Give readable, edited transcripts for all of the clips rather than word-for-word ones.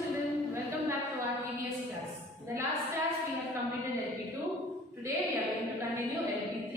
children, welcome back to our previous class. In the last class we have completed LP2. Today we are going to continue LP3.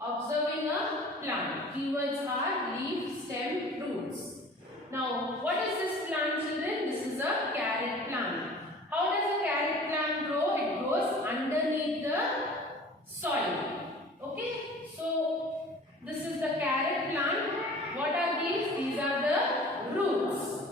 Observing a plant. Keywords are leaf, stem, roots. Now what is this plant, children? This is a carrot plant. How does a carrot plant grow? It grows underneath the soil. Okay, so this is the carrot plant. What are these? These are the roots.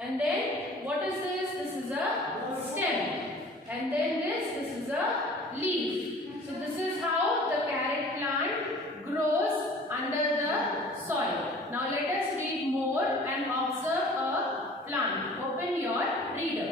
And then what is this? This is a stem. And then this is a leaf. So this is how the carrot plant grows under the soil. Now let us read more and observe a plant. Open your reader.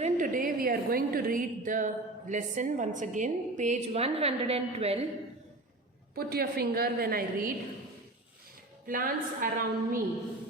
Today we are going to read the lesson once again. Page 112. Put your finger when I read. Plants around me.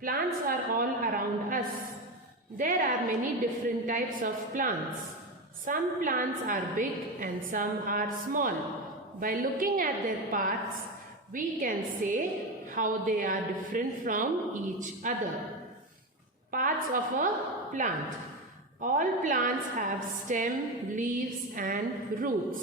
Plants are all around us. There are many different types of plants. Some plants are big and some are small. By looking at their parts, we can say how they are different from each other. Parts of a plant. All plants have stem, leaves and roots.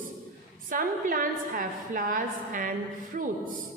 Some plants have flowers and fruits.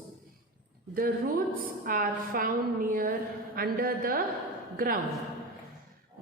The roots are found near under the ground.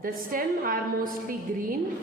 The stems are mostly green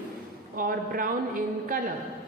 or brown in color.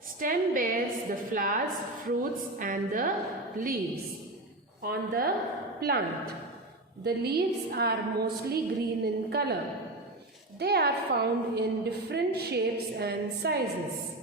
Stem bears the flowers, fruits and the leaves on the plant. The leaves are mostly green in color. They are found in different shapes and sizes.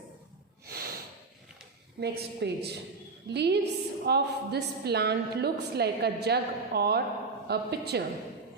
Next page. Leaves of this plant looks like a jug or a pitcher.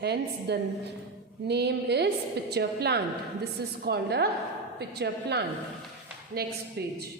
Hence the name is pitcher plant. This is called a pitcher plant. Next page.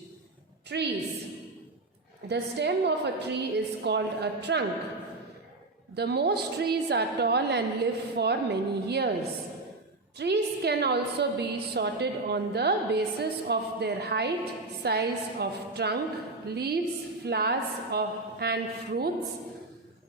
Trees. The stem of a tree is called a trunk. The most trees are tall and live for many years. Trees can also be sorted on the basis of their height, size of trunk, leaves, flowers and fruits.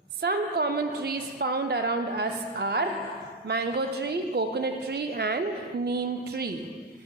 Some common trees found around us are mango tree, coconut tree and neem tree.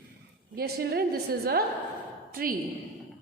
Yes children, this is a tree.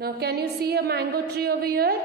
Now can you see a mango tree over here?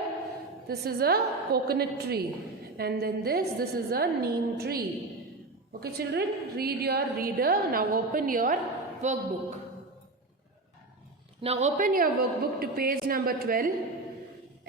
This is a coconut tree. And then this is a neem tree. Okay children, read your reader. Now open your workbook. Now open your workbook to page number 12.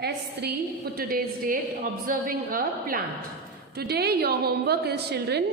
S3, put today's date, observing a plant. Today your homework is, children,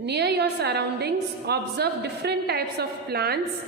near your surroundings, observe different types of plants,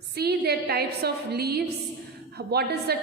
see their types of leaves, what is the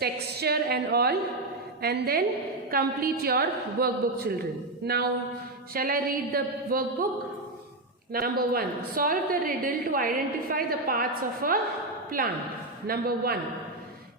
texture and all, and then complete your workbook, children. Now shall I read the workbook? Number 1. Solve the riddle to identify the parts of a plant. Number 1.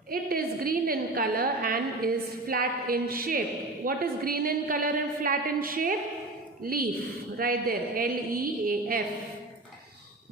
It is green in color and is flat in shape. What is green in color and flat in shape? Leaf. Right there. L-E-A-F.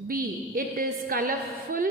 B. It is colorful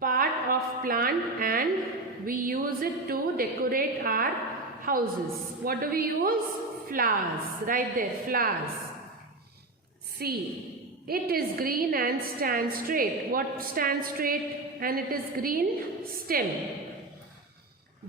part of plant and we use it to decorate our houses. What do we use? Flowers. Right there. Flowers. C. It is green and stands straight. What stands straight and it is green? Stem.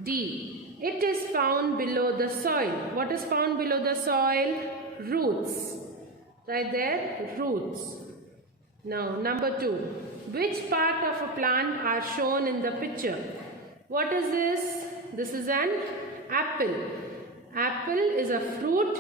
D. It is found below the soil. What is found below the soil? Roots. Right there, roots. Now number 2. Which part of a plant are shown in the picture? What is this? This is an apple. Apple is a fruit.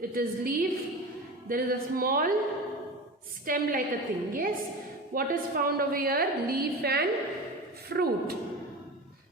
It is leaf. There is a small stem like a thing. Yes. What is found over here? Leaf and fruit.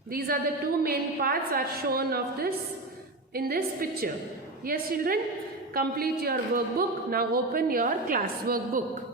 These are the two main parts are shown of this in this picture. Yes children, complete your workbook. Now open your class workbook.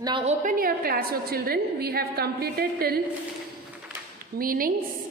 Now open your classwork, children. We have completed till meanings.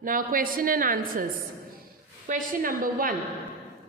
Now question and answers. Question number 1.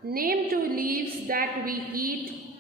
Name 2 leaves that we eat.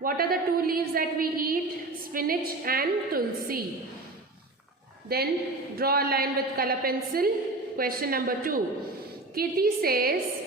What are the 2 leaves that we eat? Spinach and tulsi. Then draw a line with color pencil. Question number 2. Kitty says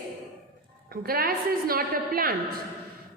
Grass is not a plant.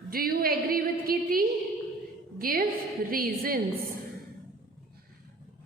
Do you agree with Kirti? Give reasons.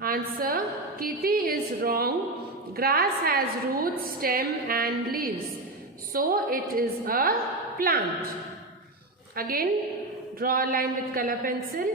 Answer. Kirti is wrong. Grass has roots, stem and leaves. So it is a plant. Again, draw a line with color pencil.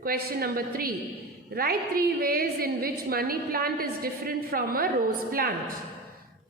Question number 3. Write 3 ways in which money plant is different from a rose plant.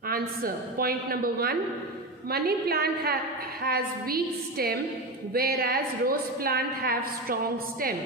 Answer. Point number 1. Money plant has weak stem, whereas rose plant have strong stem.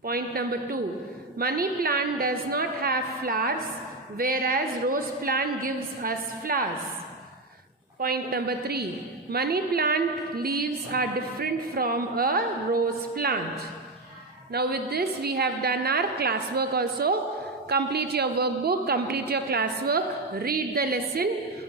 Point number 2. Money plant does not have flowers, whereas rose plant gives us flowers. Point number 3. Money plant leaves are different from a rose plant. Now with this we have done our classwork also. Complete your workbook, complete your classwork, read the lesson,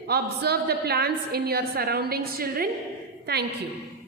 observe the plants in your surroundings, children. Thank you.